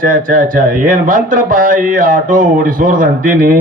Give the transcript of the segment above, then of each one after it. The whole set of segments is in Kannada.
ಛ ಏನ್ ಬಂತ್ರಪ್ಪ ಈ ಆಟೋ ಓಡಿಸೋರ್ದು ಅಂತೀನಿ.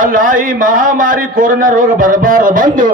ಅಲ್ಲ ಈ ಮಹಾಮಾರಿ ಕೊರೋನಾ ರೋಗ ಬರಬಾರ್ದು ಬಂದು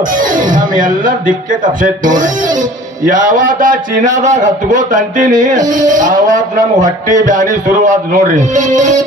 ನಮ್ ಎಲ್ಲರ ದಿಕ್ಕೆ ತಪ್ಸೈತ್ ನೋಡ್ರಿ. ಯಾವಾಗ ಚೀನಾದಾಗ ಹತ್ಗೋತ್ ಅಂತೀನಿ ಆವಾಗ ನಮ್ ಹೊಟ್ಟಿ ಬ್ಯಾನಿ ಶುರುವಾದ್ ನೋಡ್ರಿ.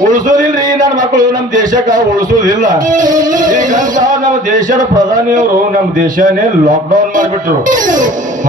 ಉಳಿಸೋದಿಲ್ರಿ ನನ್ನ ಮಕ್ಕಳು ನಮ್ ದೇಶಕ್ಕ ಉಳಿಸೋದಿಲ್ಲ. ಈಗಂತ ನಮ್ಮ ದೇಶದ ಪ್ರಧಾನಿಯವರು ನಮ್ ದೇಶನೇ ಲಾಕ್ಡೌನ್ ಮಾಡ್ಬಿಟ್ರು.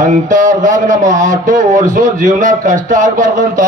ಅಂತರ್ದಾಗ ನಮ್ಮ ಆಟೋ ಓಡಿಸೋ ಜೀವನ ಕಷ್ಟ ಆಗ್ಬಾರ್ದಂತ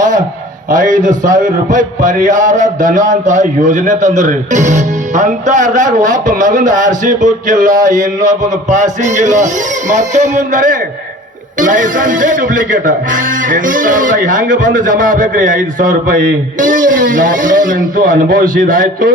5,000 ರೂಪಾಯಿ ಪರಿಹಾರ ಧನ ಅಂತ ಯೋಜನೆ ತಂದ್ರಿ. ಅಂತ ಅರ್ದಾಗ ಒಬ್ಬ ಮಗಂದ RC ಬುಕ್ ಇಲ್ಲ, ಇನ್ನೊಬ್ಬಂದು ಪಾಸಿಂಗ್ ಇಲ್ಲ, ಮತ್ತೊಂದರೆ ಲೈಸೆನ್ಸ್ ಡೂಪ್ಲಿಕೇಟ್. ಎಂತ ಹೆಂಗ ಬಂದು ಜಮಾ ಆಗ್ಬೇಕ್ರಿ 5,000 ರೂಪಾಯಿ. ಲಾಕ್ಡೌನ್ ಅಂತೂ ಅನುಭವಿಸಿದಾಯ್ತು.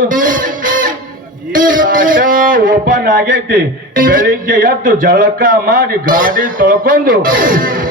ಓಪನ್ ಆಗೈತಿ. ಬೆಳಿಗ್ಗೆ ಎದ್ದು ಜಳಕ ಮಾಡಿ ಗಾಡಿ ತೊಳ್ಕೊಂಡು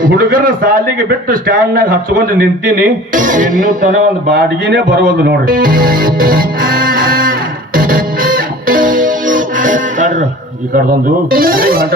ಹುಡುಗರ ಸಾಲಿಗೆ ಬಿಟ್ಟು ಸ್ಟ್ಯಾಂಡ್ ನಾಗ ಹಚ್ಕೊಂಡು ನಿಂತೀನಿ. ಇನ್ನೂ ತನ ಒಂದು ಬಾಡಿಗೆನೇ ಬರುವುದು ನೋಡ್ರಿ. ಈ ಕಡೆದೊಂದು ಹೊಂಟ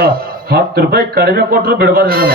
10 ರೂಪಾಯಿ ಕಡಿಮೆ ಕೊಟ್ಟರು ಬಿಡಬಾರ್ದು,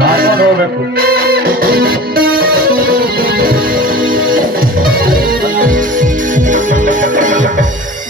ಹಾಕೊಂಡು ಹೋಗ್ಬೇಕು.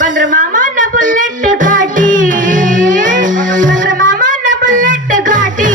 ಬಂದ್ರ ಮಾಮನ ಬುಲೆಟ್ ಘಾಟಿ, ಬಂದ್ರ ಮಾಮನ ಬುಲೆಟ್ ಘಾಟಿ.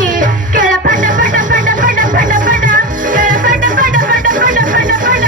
ಕೆಳ ಪಟ ಪಟ ಪಟ ಪಟ ಪಟ ಪಟ, ಕೆಳ ಪಟ ಪಟ ಪಟ ಪಟ ಪಟ ಪಟ,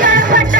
ಕೆಳ ಪಟ.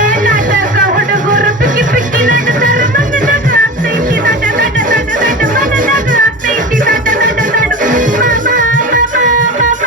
ಏ ನಾಟಕ ಹುಡುಗರು ಪಿಕ್ಕಿ ಪಿಕ್ಕಿ ನಟಕರ ಮನದಾಗ ಆಗ್ತೈತಿ, ನಟ ನಟ ನಟ ನಟ ಮನದಾಗ ಆಗ್ತೈತಿ, ನಟ ನಟ ನಟ. ಮಾಮ ಮಾಮ ಮಾಮ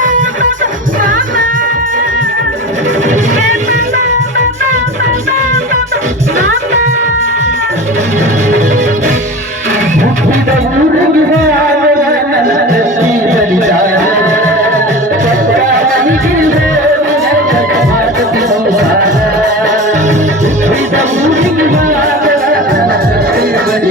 ಮಾಮ ಮಾಮ.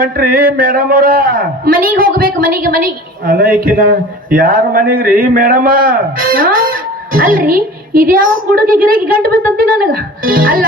ಹೊಂಟ್ರಿ ಮೇಡಮ್ ಅವ್ರ? ಮನಿಗ್ ಹೋಗ್ಬೇಕು, ಮನಿಗೆ ಮನಿಗೆ. ಅನೈಕಿನ ಯಾರ ಮನಿಗ್ರಿ ಮೇಡಮ? ಅಲ್ರಿ ಇದ್ಯಾವ ಹುಡುಗಿ ಗಿರಿಗೆ ಗಂಟು ಬಿತ್ತಂತಿ ನನಗ. ಅಲ್ಲ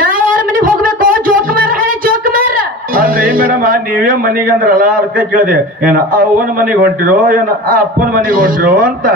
ನಾ ಯಾರ ಮನಿಗ್ ಹೋಗ್ಬೇಕು? ಜೋಕುಮಾರ ಹೇಳಿ ಜೋಕುಮಾರ. ಅಲ್ರಿ ಮೇಡಮ ನೀವೇ ಮನಿಗೆ ಅಂದ್ರಲ್ಲ ಅದಕ್ಕೆ ಕೇಳಿದೆ. ಏನ ಅವನ ಮನಿಗ್ ಹೊಂಟಿರೋ ಏನ ಅಪ್ಪನ ಮನಿಗ್ ಹೊಂಟಿರೋ ಅಂತ.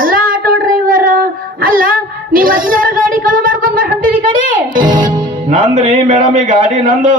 ಅಲ್ಲ ಆಟೋ ಡ್ರೈವರ್, ಅಲ್ಲ ನೀವ್ ಹತ್ತಾರು ಗಾಡಿ ಕಳು ಮಾಡ್ಕೊಂಡ್ ಹೊಂಟಿರಿ ಕಡೆ. ನಂದ್ರಿ ಮೇಡಮ್ ಈ ಗಾಡಿ ನಂದು.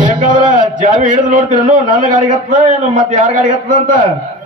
ಬೇಕಾದ್ರ ಜಾವಿ ಹಿಡಿದು ನೋಡ್ತೀರನು ನನ್ನ ಗಾಡಿಗೆ ಹತ್ತದ ಏನು ಮತ್ತೆ ಯಾರ ಗಾಡಿಗೆ ಹತ್ತದ ಅಂತ.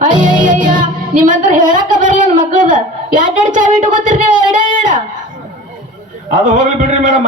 ಅಯ್ಯಯ್ಯ ನಿಮ್ಮಂತ್ರ ಹೇಳಕ್ಕ ಬರ್ಲಿ ನನ್ ಮಕ್ಕಳದ. ಎರಡೆರಡು ಚಾವಿ ಇಟ್ಕೋತೀರಿ ನೀವು? ಎರಡೇ ಅದು ಹೋಗ್ಲಿ ಬಿಡ್ರಿ ಮೇಡಮ್,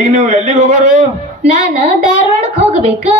ಈಗ ನೀವು ಎಲ್ಲಿಗೆ ಹೋಗೋರು? ನಾನು ಧಾರವಾಡಕ್ಕೆ ಹೋಗ್ಬೇಕು.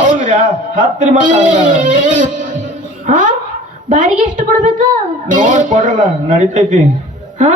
ಹೌದ್ರಿ, ಹತ್ರಿ ಮತ್ತ ಹಾ, ಬಾಡಿಗೆ ಎಷ್ಟು ಕೊಡ್ಬೇಕು? ನೋಡಿ ಕೊಡ್ರಲ್ಲ, ನಡಿತೈತಿ. ಹಾ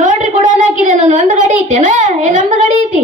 ನೋಡ್ರಿ, ಕೊಡೋನ್ ಹಾಕಿದೆ. ನಂದು ಗಾಡಿ ಐತೆನಾ? ನಮ್ದು ಗಾಡಿ ಐತಿ.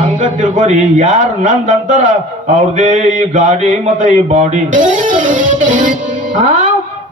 ಹಂಗ ತಿಳ್ಕೊರಿ, ಯಾರು ನಂದ್ ಅಂತಾರ ಅವ್ರದೇ ಈ ಗಾಡಿ ಮತ್ತೆ ಈ ಬಾಡಿ. ಹಾ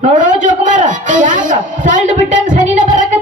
ನೋಡೋ ಜೋಕುಮಾರ, ಯಾಕ ಸಣ್ಣ ಬಿಟ್ಟಂಗ ಸನಿನ ಬರಕ